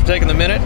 for taking the minute.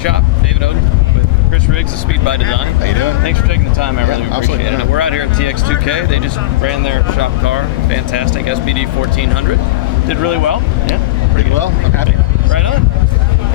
Shop, David Oden with Chris Riggs of Speed by Design. How you doing? Thanks for taking the time. I really appreciate absolutely. it. We're out here at TX2K. They just ran their shop car. Fantastic. SPD 1400. Did really well. Yeah. Pretty well. I'm happy. Right on.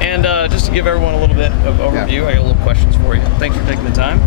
And just to give everyone a little bit of overview, I got a little questions for you. Thanks for taking the time.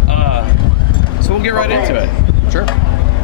So we'll get right into it. Sure.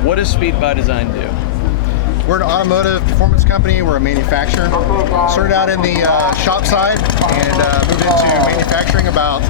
What does Speed by Design do? We're an automotive performance company. We're a manufacturer. Started out in the shop side and moved into manufacturing about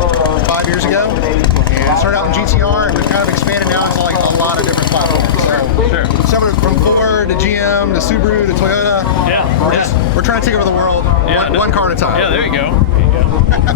5 years ago. And started out in GTR, and we've kind of expanded now into like a lot of different platforms. So, Sure. Some from Ford to GM to Subaru to Toyota. Yeah. We're trying to take over the world one car at a time. Yeah, there you go.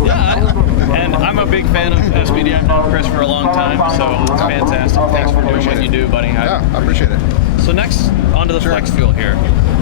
Yeah, and I'm a big fan of SPD. I've known Chris for a long time, so it's fantastic. Thanks for doing what you do, buddy. Yeah, I appreciate it. So next, onto the flex fuel here.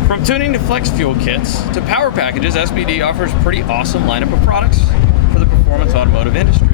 From tuning to flex fuel kits to power packages, SPD offers a pretty awesome lineup of products for the performance automotive industry.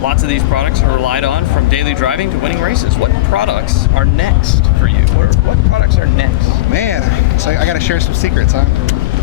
Lots of these products are relied on from daily driving to winning races. What products are next for you? What products are next? Man, so I got to share some secrets, huh?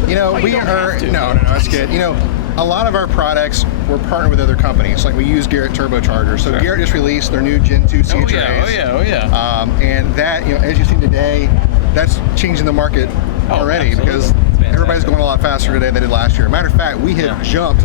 You know, we are no, it's good. You know, a lot of our products we're partnered with other companies. Like we use Garrett turbochargers. So Garrett just released their new Gen 2 CHRAs. Oh yeah. And that, you know, as you've seen today, that's changing the market already because everybody's going a lot faster today than they did last year. Matter of fact, we have jumped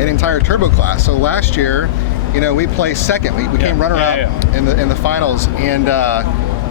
an entire turbo class. So last year, you know, we placed second. We came runner-up in the finals, and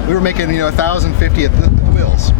we were making 1,050 at the wheels.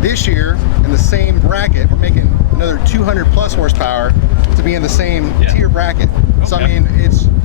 This year, in the same bracket, we're making another 200 plus horsepower to be in the same tier bracket. So I mean,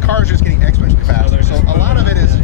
cars are just getting exponentially faster. So a lot of it is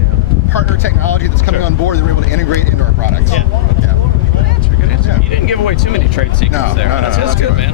partner technology that's coming on board that we're able to integrate into our products. Good answer. You didn't give away too many trade secrets there. That's good, man.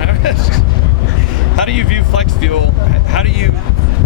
How do you view flex fuel? How do you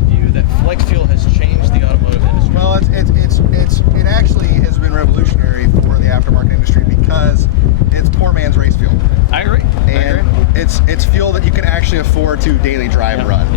view that flex fuel has changed the automotive industry? Well, it actually has been revolutionary for the aftermarket industry because it's poor man's race fuel. I agree. And it's fuel that you can actually afford to daily drive and run.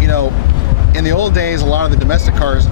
You know, in the old days, a lot of the domestic cars,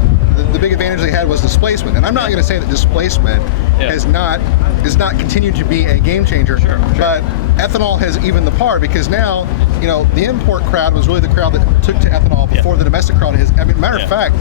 the big advantage they had was displacement. And I'm not going to say that displacement has not continued to be a game changer, but ethanol has evened the par because now, you know, the import crowd was really the crowd that took to ethanol before the domestic crowd has. I mean, matter of fact,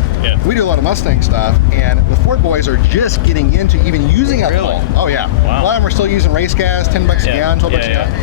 we do a lot of Mustang stuff, and the Ford boys are just getting into even using ethanol. Really? Oh yeah. A lot of them are still using race gas, 10 bucks a gallon, 12 bucks a gallon.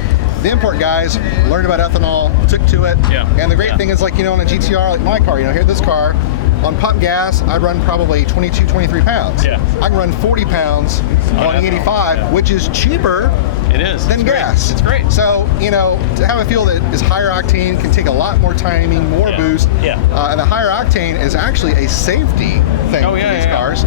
The import guys learned about ethanol, took to it, and the great thing is, like, you know, on a GTR, like my car, you know, here this car, on pump gas, I run probably 22, 23 pounds. I can run 40 pounds on E85, which is cheaper than gas. It's great. So, you know, to have a fuel that is higher octane, can take a lot more timing, more boost, and the higher octane is actually a safety thing for these cars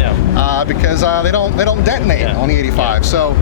because they don't detonate on E85. So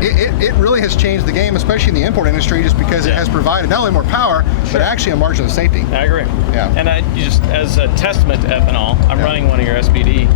it really has changed the game, especially in the import industry, just because it has provided not only more power, but actually a margin of safety. I agree. And you just, as a testament to ethanol, I'm running one of your SPD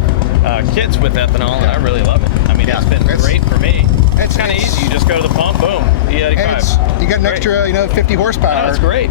kits with ethanol, and I really love it. I mean, it's been great for me. It's kind of easy. You just go to the pump, boom, E85. You got an extra, 50 horsepower. That's great.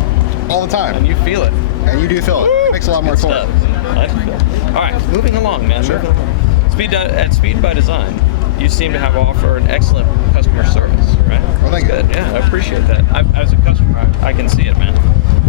All the time. And you feel it. And you do feel it. It makes a lot more torque. All right, moving along, man. At Speed by Design, you seem to have offer an excellent customer service, right? Well, thank you. Good. Yeah, I appreciate that. As a customer, I can see it, man.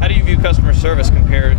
How do you view customer service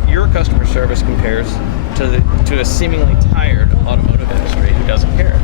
your customer service compares to a seemingly tired automotive industry who doesn't care?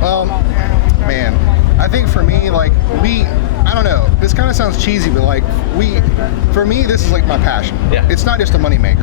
Well, man, I think for me, like, I don't know, this kind of sounds cheesy, but like, for me, this is like my passion. It's not just a money maker.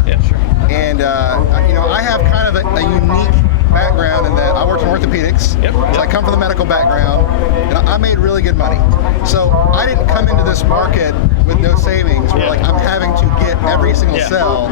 And, you know, I have kind of a unique background in that I worked in orthopedics, so I come from the medical background, and I made really good money. So I didn't come into this market with no savings where like I'm having to get every single cell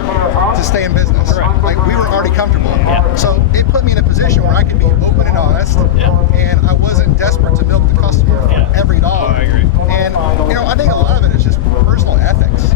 to stay in business. Like, we were already comfortable. So it put me in a position where I could be open and honest, and I wasn't desperate to milk the customer for every dollar. I agree. And, you know, I think a lot of it is just personal ethics.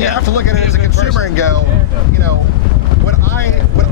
You have to look at it as a consumer and go, you know, when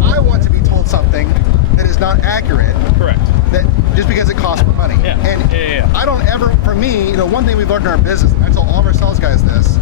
I want to be told something that is not accurate, that just because it costs more money. I don't ever, for me, you know, one thing we've learned in our business, and I tell all of our sales guys this,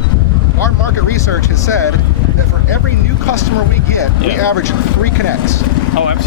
our market research has said that for every new customer we get, we average 3 connects.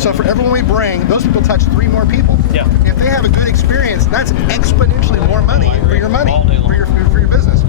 So for everyone we bring, those people touch 3 more people. If they have a good experience, that's exponentially more money for your money, for your business.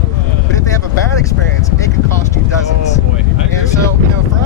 But if they have a bad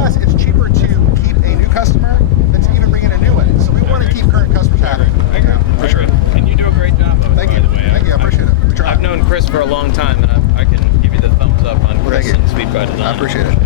us, it's cheaper to keep a new customer than to even bring in a new one. So we want to keep current customers happy. I agree. For sure. And you do a great job of it, Thank you. by the way. Thank you. I appreciate it. We try. I've known Chris for a long time, and I can give you the thumbs up on Chris and Speed by Design. I appreciate it.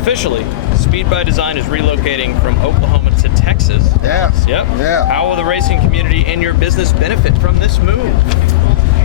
Officially, Speed by Design is relocating from Oklahoma to Texas. Yes. Yep. Yeah. How will the racing community and your business benefit from this move?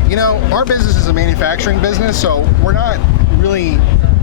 You know, our business is a manufacturing business, so we're not really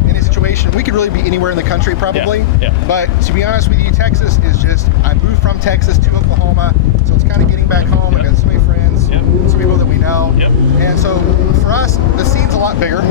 in a situation. We could really be anywhere in the country, probably. Yeah. But to be honest with you, Texas is just, I moved from Texas to Oklahoma, so it's kind of getting back home. I've got so many friends, some people that we know. And so for us, the scene's a lot bigger.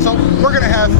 So we're going to have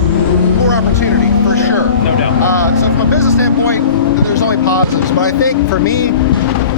more opportunity, for sure. No doubt. So from a business standpoint, there's only positives. But I think for me,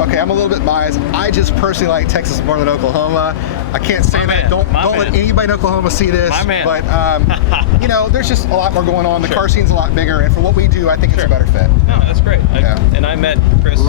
okay, I'm a little bit biased. I just personally like Texas more than Oklahoma. I can't say that. Don't let anybody in Oklahoma see this. But you know, there's just a lot more going on. The car scene's a lot bigger, and for what we do, I think it's a better fit. No, that's great. And I met Chris in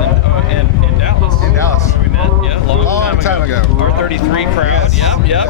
Dallas. In Dallas. We met, long time ago. R33 crowd. Yep.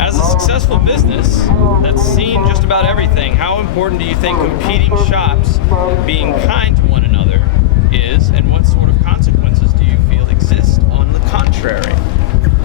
As a successful business that's seen just about everything, how important do you think competing shops being kind to one another is, and what sort of consequences do you feel exist on the contrary?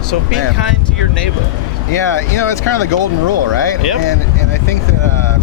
So be kind to your neighbor. Yeah, you know, it's kind of the golden rule, right? Yep. And I think that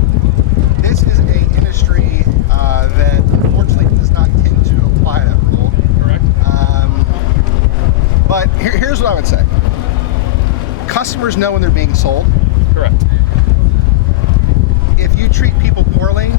this is an industry that unfortunately does not tend to apply that rule. Correct. But here's what I would say. Customers know when they're being sold. Correct. If you treat people poorly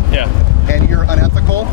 and you're unethical,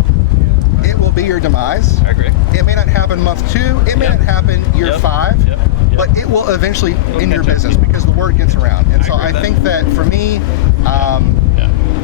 it will be your demise. I agree. It may not happen month 2, it may not happen year 5, but it will eventually in your business because the word gets around. And so I think that for me,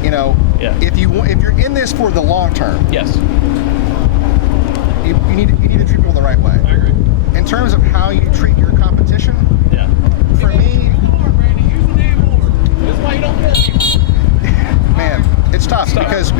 you know, if you're in this for the long term, you need to treat people the right way. I agree. In terms of how you treat your competition, for me, man, it's tough because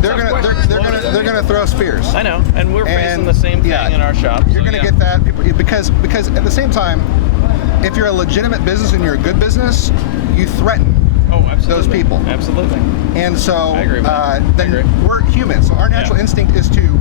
they're gonna throw spears. I know, and we're facing the same thing in our shop. You're gonna get that because at the same time, if you're a legitimate business and you're a good business, you threaten those people. Absolutely. And so then we're humans, so our natural instinct is to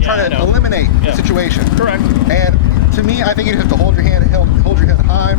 try to eliminate the situation. Correct. And to me, I think you have to hold your head high. I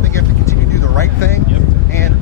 think you have to continue to do the right thing. And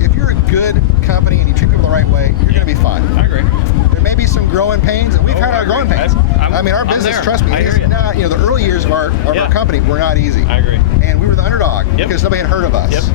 if you're a good company and you treat people the right way, you're going to be fine. I agree. There may be some growing pains, and we've had our growing pains. I mean, our business, trust me, is not, you know, the early years of our company were not easy. I agree. And we were the underdog because nobody had heard of us.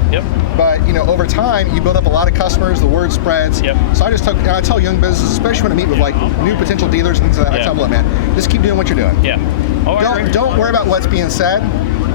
But, you know, over time, you build up a lot of customers, the word spreads. So I tell young businesses, especially when I meet with like new potential dealers and things like that, I tell them, look, man, just keep doing what you're doing. Don't worry about what's being said.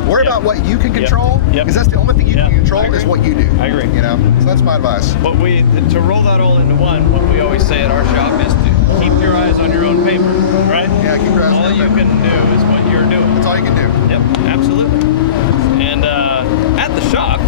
Worry about what you can control, because that's the only thing you can control is what you do. I agree. You know, so that's my advice. To roll that all into one, what we always say at our shop is to keep your eyes on your own paper, right? Yeah, keep your eyes on your paper. All you can do is what you're doing. That's all you can do. Yep, absolutely. And at the shop,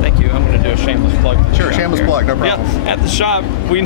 thank you. I'm going to do a shameless plug. Sure, shameless plug, no problem. Yeah, at the shop, we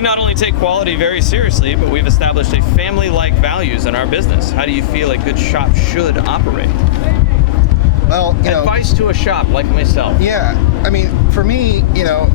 not only take quality very seriously, but we've established a family-like values in our business. How do you feel a good shop should operate? Well, you know, advice to a shop like myself. Yeah, I mean, for me, you know,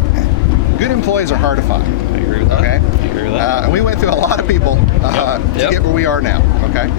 good employees are hard to find. I agree with that. Okay. I agree with that. And we went through a lot of people to get where we are now. Okay.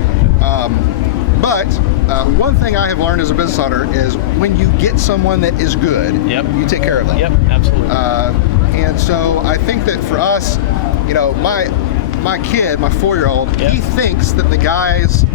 But one thing I have learned as a business owner is when you get someone that is good, you take care of them. Yep, absolutely. And so I think that for us, you know, my kid, my 4-year-old, he thinks that the guys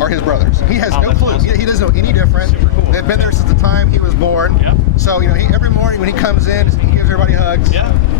are his brothers. He has no clue. Awesome. He doesn't know any different. Super cool. They've been there since the time he was born. So, you know, every morning when he comes in, he gives everybody hugs.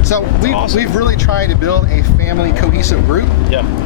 So we've really tried to build a family cohesive group.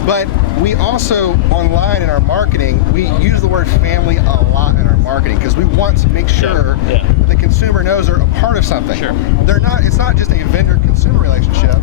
But we also, online in our marketing, we use the word family a lot in our marketing because we want to make sure that the consumer knows they're a part of something. They're not. It's not just a vendor-consumer relationship.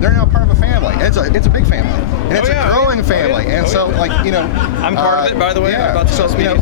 They're now part of a family. It's a big family, and it's a growing family. And so, like, you know, I'm part of it, by the way. So, you know,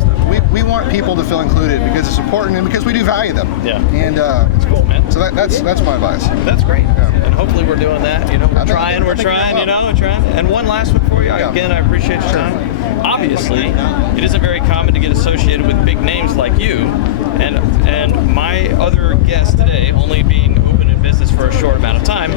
we want people to feel included because it's important and because we do value them. And it's cool, man. So that's my advice. That's great. And hopefully we're doing that. You know, we're trying. You know, we're trying. And one last one for you. Again, I appreciate your time. Obviously, it isn't very common to get associated with big names like you. And my other guest today, only being open in business for a short amount of time,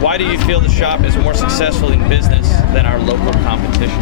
Why do you feel the shop is more successful in business than our local competition?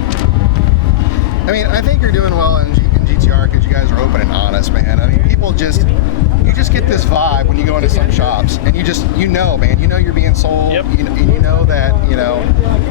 I mean, I think you're doing well in GTR because you guys are open and honest, man. I mean, you just get this vibe when you go into some shops, and you know, man, you know you're being sold. Yep. You know that,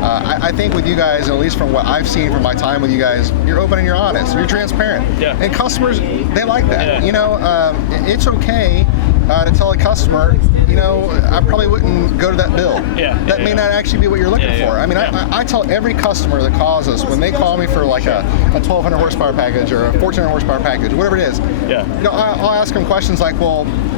I think with you guys, at least from what I've seen from my time with you guys, you're open and you're honest, you're transparent. Yeah. And customers, they like that. Yeah. It's okay to tell a customer, I probably wouldn't go to that build. That may not actually be what you're looking for. I mean, I tell every customer that calls us, when they call me for like a 1200 horsepower package or a 1400 horsepower package, whatever it is, I'll ask them questions like, well,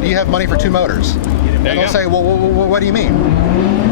do you have money for 2 motors? And they'll say, well, what do you mean?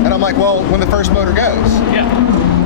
And I'm like, well, when the first motor goes.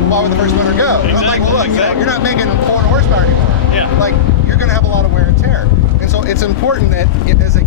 Why would the first motor go? And I'm like, well, look, you're not making 400 horsepower anymore. Like, you're going to have a lot of wear and tear. And so it's important that as a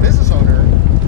business owner,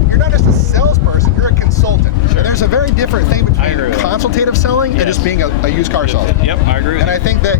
you're not just a salesperson, you're a consultant. Sure. There's a very different thing between consultative selling and just being a used car salesman. Yep, I agree with And I think that,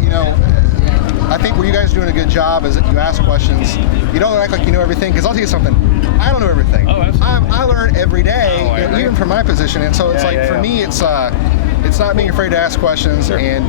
I think where you guys are doing a good job is that you ask questions. You don't act like you know everything, because I'll tell you something, I don't know everything. Oh, absolutely. I learn every day, even from my position. And so it's for me, it's not being afraid to ask questions and,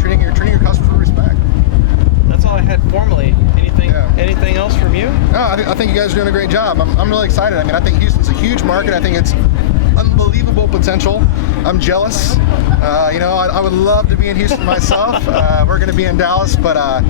treating your customers with respect. That's all I had formally. Anything else from you? No, I think you guys are doing a great job. I'm really excited. I mean, I think Houston's a huge market. I think it's unbelievable potential. I'm jealous. I would love to be in Houston myself. We're going to be in Dallas, but I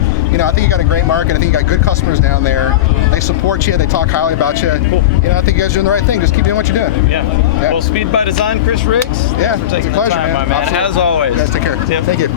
think you got a great market. I think you got good customers down there. They support you. They talk highly about you. Cool. I think you guys are doing the right thing. Just keep doing what you're doing. Yeah. Well, Speed by Design, Chris Riggs. Yeah, Thanks for taking it's a pleasure, the time, man. my man. Absolutely. As always. You guys take care. Tim. Thank you.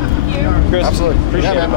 Chris, Absolutely. Appreciate it. Man.